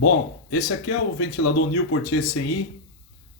Bom, esse aqui é o ventilador Newport ECI,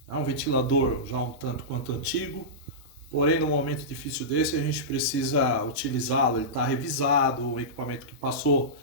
é um ventilador já um tanto quanto antigo, porém num momento difícil desse a gente precisa utilizá-lo, ele está revisado, o equipamento que passou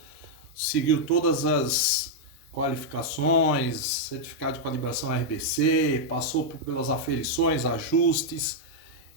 seguiu todas as qualificações, certificado de calibração RBC, passou pelas aferições, ajustes,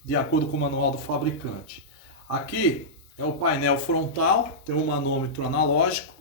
de acordo com o manual do fabricante. Aqui é o painel frontal, tem um manômetro analógico,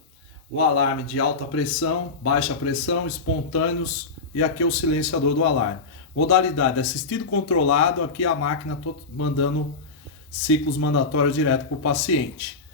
o alarme de alta pressão, baixa pressão, espontâneos e aqui é o silenciador do alarme. Modalidade assistido controlado, aqui a máquina estou mandando ciclos mandatórios direto para o paciente.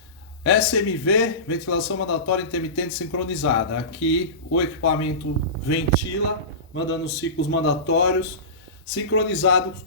SMV, ventilação mandatória intermitente sincronizada. Aqui o equipamento ventila, mandando ciclos mandatórios, sincronizados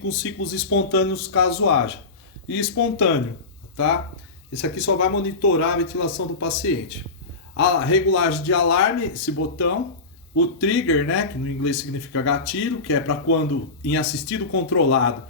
com ciclos espontâneos caso haja. E espontâneo, tá? Esse aqui só vai monitorar a ventilação do paciente. A regulagem de alarme, esse botão, o trigger, né, que no inglês significa gatilho, que é para quando em assistido controlado,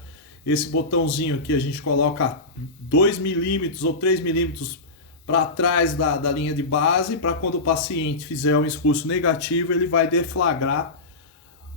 esse botãozinho aqui a gente coloca 2 milímetros ou 3 milímetros para trás da linha de base, para quando o paciente fizer um esforço negativo, ele vai deflagrar,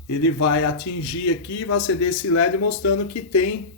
ele vai atingir aqui e vai acender esse LED mostrando que tem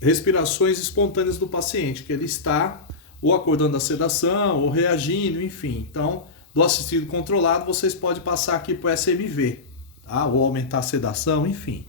respirações espontâneas do paciente, que ele está ou acordando a sedação, ou reagindo, enfim. Então, do assistido controlado, vocês podem passar aqui para o SMV, tá? Ou aumentar a sedação, enfim.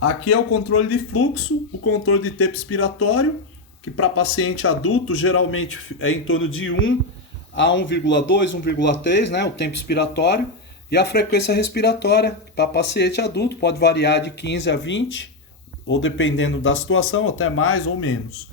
Aqui é o controle de fluxo, o controle de tempo expiratório, que para paciente adulto geralmente é em torno de 1 a 1,2, 1,3, né? O tempo expiratório. E a frequência respiratória, para paciente adulto, pode variar de 15 a 20, ou dependendo da situação, até mais ou menos.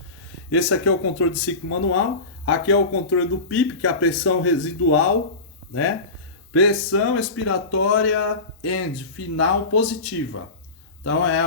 Esse aqui é o controle de ciclo manual. Aqui é o controle do PIP, que é a pressão residual, né? Pressão expiratória end, final positiva. Então é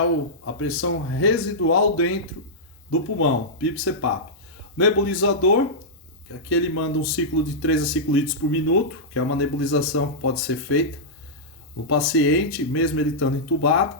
a pressão residual dentro do pulmão, PIP-CPAP. Nebulizador, que aqui ele manda um ciclo de 3 a 5 litros por minuto, que é uma nebulização que pode ser feita no paciente, mesmo ele estando entubado,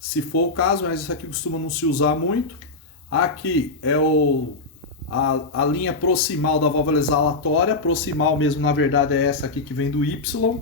se for o caso, mas isso aqui costuma não se usar muito. Aqui é a linha proximal da válvula exalatória. Proximal mesmo, na verdade, é essa aqui que vem do Y,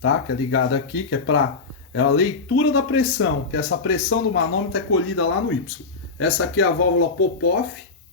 tá? Que é ligada aqui, que é a leitura da pressão, que essa pressão do manômetro é colhida lá no Y. Essa aqui é a válvula Popov,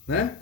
né?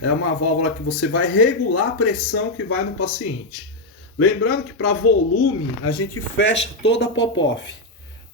É uma válvula que você vai regular a pressão que vai no paciente. Lembrando que para volume, a gente fecha toda a Popov.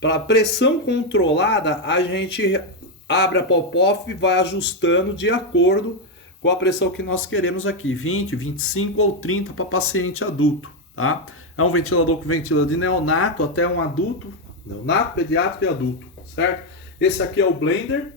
Para pressão controlada, a gente abre a Popov e vai ajustando de acordo com a pressão que nós queremos aqui, 20, 25 ou 30 para paciente adulto, tá? É um ventilador que ventila de neonato até um adulto, neonato, pediátrico e adulto, certo? Esse aqui é o blender.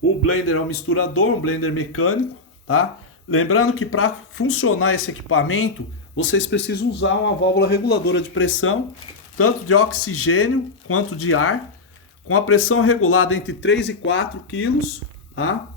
O blender é um misturador, um blender mecânico, tá? Lembrando que para funcionar esse equipamento, vocês precisam usar uma válvula reguladora de pressão, tanto de oxigênio quanto de ar, com a pressão regulada entre 3 e 4 quilos, tá?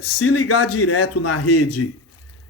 Se ligar direto na rede,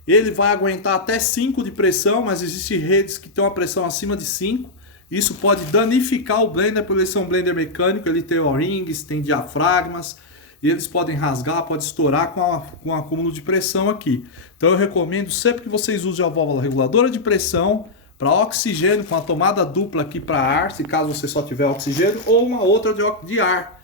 ele vai aguentar até 5 de pressão, mas existem redes que têm uma pressão acima de 5. Isso pode danificar o blender, por ele ser um blender mecânico, ele tem O-rings, tem diafragmas, e eles podem rasgar, pode estourar com o acúmulo de pressão aqui. Então eu recomendo sempre que vocês usem a válvula reguladora de pressão, para oxigênio, com a tomada dupla aqui para ar, se caso você só tiver oxigênio, ou uma outra de ar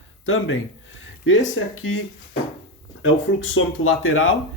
também. Esse aqui é o fluxômetro lateral.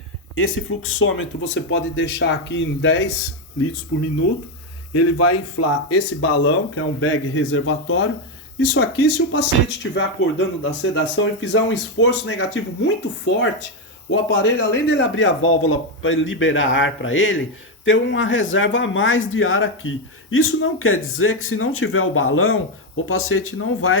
Esse fluxômetro você pode deixar aqui em 10 litros por minuto. Ele vai inflar esse balão, que é um bag reservatório. Isso aqui, se o paciente estiver acordando da sedação e fizer um esforço negativo muito forte, o aparelho, além dele abrir a válvula para liberar ar para ele, ter uma reserva a mais de ar aqui. Isso não quer dizer que se não tiver o balão, o paciente não vai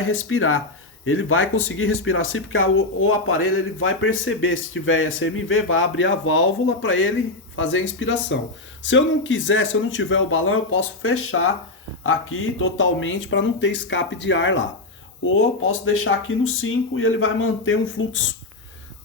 respirar. Ele vai conseguir respirar sim, porque o aparelho ele vai perceber, se tiver SMV, vai abrir a válvula para ele fazer a inspiração. Se eu não quiser, se eu não tiver o balão, eu posso fechar aqui totalmente para não ter escape de ar lá. Ou eu posso deixar aqui no 5 e ele vai manter um fluxo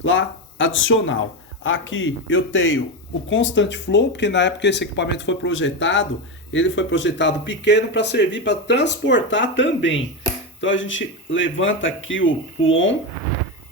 lá adicional. Aqui eu tenho o constant flow, porque na época que esse equipamento foi projetado, ele foi projetado pequeno para servir para transportar também. Então a gente levanta aqui o on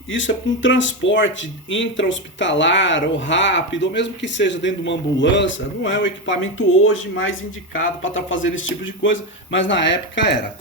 isso é para um transporte intra-hospitalar ou rápido, ou mesmo que seja dentro de uma ambulância. Não é o equipamento hoje mais indicado para estar fazendo esse tipo de coisa, mas na época era.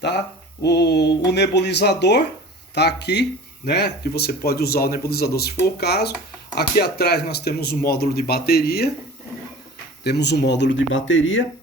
Tá? O nebulizador tá aqui, né? Que você pode usar o nebulizador se for o caso. Aqui atrás nós temos o módulo de bateria. Temos um módulo de bateria.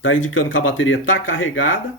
Tá indicando que a bateria está carregada.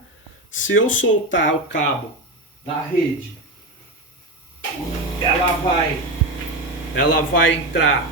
Se eu soltar o cabo da rede, ela vai entrar,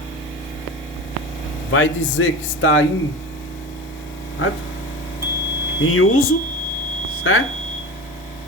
vai dizer que está em uso, certo?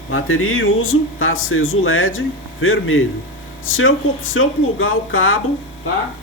Bateria em uso, tá aceso o LED vermelho. Se eu plugar o cabo, tá?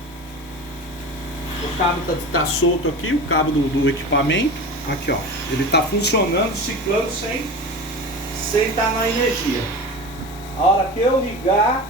O cabo tá solto aqui, o cabo do equipamento, aqui ó, ele tá funcionando, ciclando sem estar na energia. A hora que eu ligar,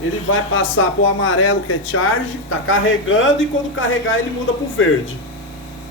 ele vai passar para o amarelo, que é charge, tá carregando, e quando carregar ele muda para o verde,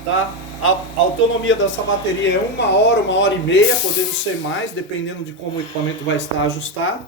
tá? A autonomia dessa bateria é 1 hora, 1h30, podendo ser mais, dependendo de como o equipamento vai estar ajustado.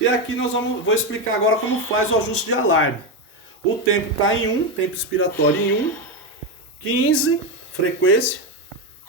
E aqui vou explicar agora como faz o ajuste de alarme. O tempo está em 1, tempo expiratório em 1, 15, frequência,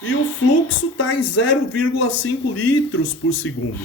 e o fluxo está em 0,5 litros por segundo.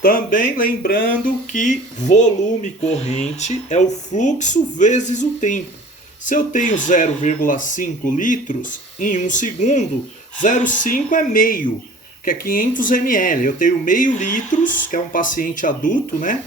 Também lembrando que volume corrente é o fluxo vezes o tempo. Se eu tenho 0,5 litros em 1 segundo, 0,5 é meio, que é 500 ml. Eu tenho meio litros, que é um paciente adulto, né?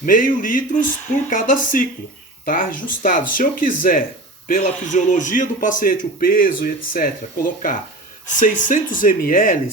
Meio litros por cada ciclo, tá? Ajustado. Se eu quiser, pela fisiologia do paciente, o peso e etc., colocar 600 ml,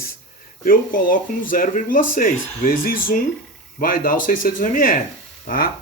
eu coloco no 0,6 vezes 1 vai dar os 600 ml, tá?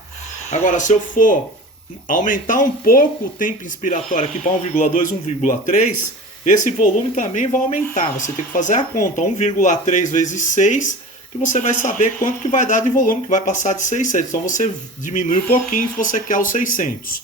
Agora, se eu for aumentar um pouco o tempo inspiratório aqui para 1,2, 1,3, esse volume também vai aumentar. Você tem que fazer a conta, 1,3 vezes 6, que você vai saber quanto que vai dar de volume, que vai passar de 600. Então você diminui um pouquinho se você quer os 600.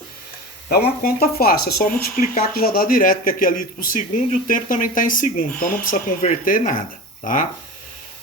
É uma conta fácil, é só multiplicar que já dá direto, porque aqui é litro por segundo e o tempo também está em segundo, então não precisa converter nada, tá?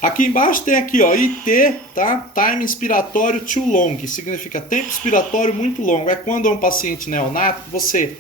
Aqui embaixo tem aqui, ó, IT, tá? Time inspiratório too long, significa tempo expiratório muito longo. É quando é um paciente neonato que você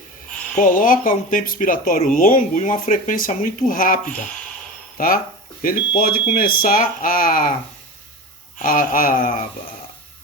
coloca um tempo expiratório longo e uma frequência muito rápida, tá? Ele pode começar a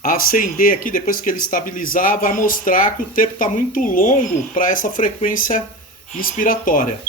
acender aqui, depois que ele estabilizar, vai mostrar que o tempo está muito longo para essa frequência inspiratória.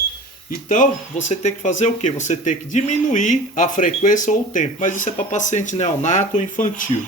Então, você tem que fazer o quê? Você tem que diminuir a frequência ou o tempo, mas isso é para paciente neonato ou infantil.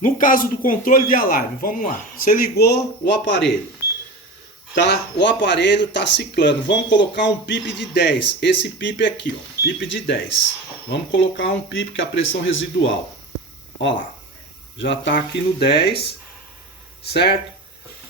No caso do controle de alarme, vamos lá. Você ligou o aparelho, tá? O aparelho está ciclando. Vamos colocar um PIP de 10. Esse PIP aqui, ó, PIP de 10. Vamos colocar um PIP que é a pressão residual. Ó lá. Já está aqui no 10, certo?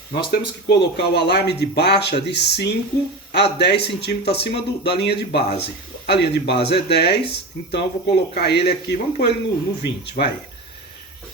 Nós temos que colocar o alarme de baixa de 5 a 10 centímetros acima da linha de base. A linha de base é 10, então eu vou colocar ele aqui, vamos pôr ele no 20, vai.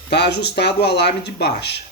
Está ajustado o alarme de baixa,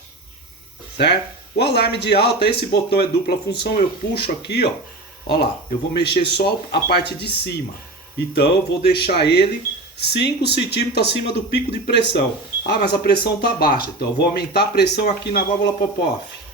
certo? O alarme de alta, esse botão é dupla função, eu puxo aqui, ó. Ó lá, eu vou mexer só a parte de cima. Então eu vou deixar ele 5 centímetros acima do pico de pressão. Ah, mas a pressão está baixa, então eu vou aumentar a pressão aqui na válvula pop-off.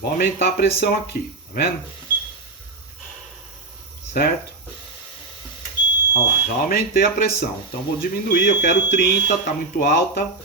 Vou aumentar a pressão aqui, tá vendo? Certo? Olha lá, já aumentei a pressão. Então vou diminuir, eu quero 30, tá muito alta.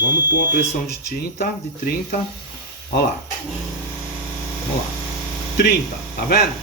Vamos pôr uma pressão de 30. Olha lá. Vamos lá. 30, tá vendo?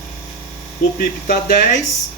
O PIP tá 10,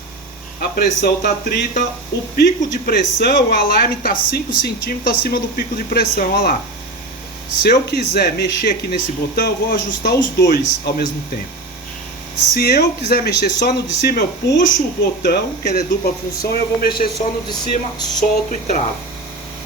a pressão tá 30, o pico de pressão, o alarme tá 5 centímetros acima do pico de pressão, olha lá. Se eu quiser mexer aqui nesse botão, eu vou ajustar os dois ao mesmo tempo. Se eu quiser mexer só no de cima, eu puxo o botão, que ele é dupla função, e eu vou mexer só no de cima, solto e travo.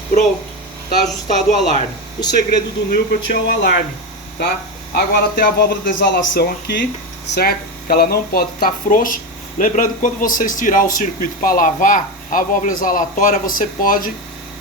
Pronto, tá ajustado o alarme. O segredo do Nilbert é o alarme, tá? Agora tem a válvula de exalação aqui, certo? Que ela não pode estar frouxa. Lembrando que quando vocês tirar o circuito para lavar, a válvula exalatória você pode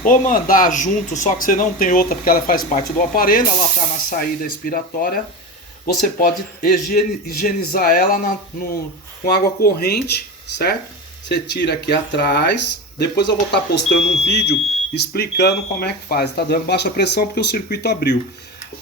ou mandar junto, só que você não tem outra porque ela faz parte do aparelho, ela está na saída expiratória. Você pode higienizar ela com água corrente, certo? Você tira aqui atrás. Depois eu vou estar postando um vídeo explicando como é que faz. Tá dando baixa pressão porque o circuito abriu.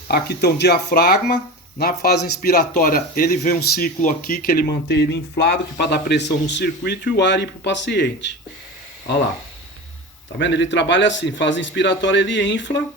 Aqui tem um diafragma. Na fase inspiratória ele vem um ciclo aqui que ele mantém ele inflado, que para dar pressão no circuito e o ar ir para o paciente. Olha lá. Tá vendo? Ele trabalha assim. Fase inspiratória ele infla.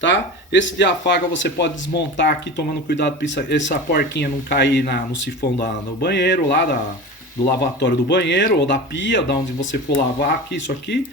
Tá? Esse diafragma você pode desmontar aqui, tomando cuidado para essa porquinha não cair no sifão do banheiro, lá do lavatório do banheiro, ou da pia, da onde você for lavar, aqui, isso aqui.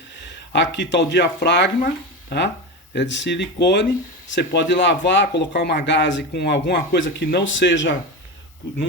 Aqui está o diafragma, tá? É de silicone. Você pode lavar, colocar uma gaze com alguma coisa que não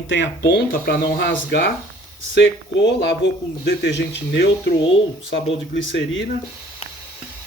tenha ponta para não rasgar. Secou, lavou com detergente neutro ou sabão de glicerina.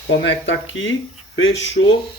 Conecta aqui, fechou.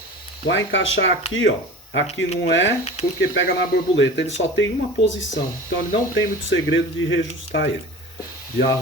Vai encaixar aqui, ó. Aqui não é, porque pega na borboleta. Ele só tem uma posição. Então ele não tem muito segredo de reajustar ele,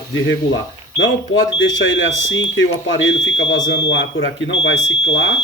de regular. Não pode deixar ele assim, que o aparelho fica vazando ar por aqui, não vai ciclar.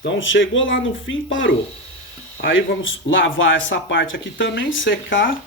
Então chegou lá no fim, parou. Aí vamos lavar essa parte aqui também, secar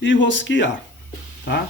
e rosquear, tá?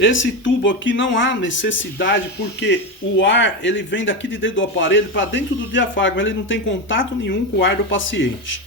Esse tubo aqui não há necessidade, porque o ar ele vem daqui de dentro do aparelho para dentro do diafragma, ele não tem contato nenhum com o ar do paciente.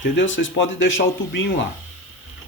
Entendeu? Vocês podem deixar o tubinho lá.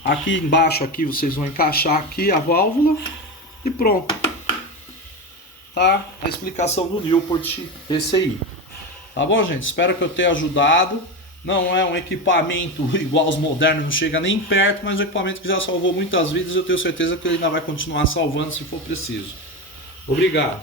Aqui embaixo aqui vocês vão encaixar aqui a válvula e pronto. Tá? A explicação do Newport, esse aí. Tá bom, gente? Espero que eu tenha ajudado. Não é um equipamento igual aos modernos, não chega nem perto, mas um equipamento que já salvou muitas vidas. Eu tenho certeza que ele ainda vai continuar salvando se for preciso. Obrigado.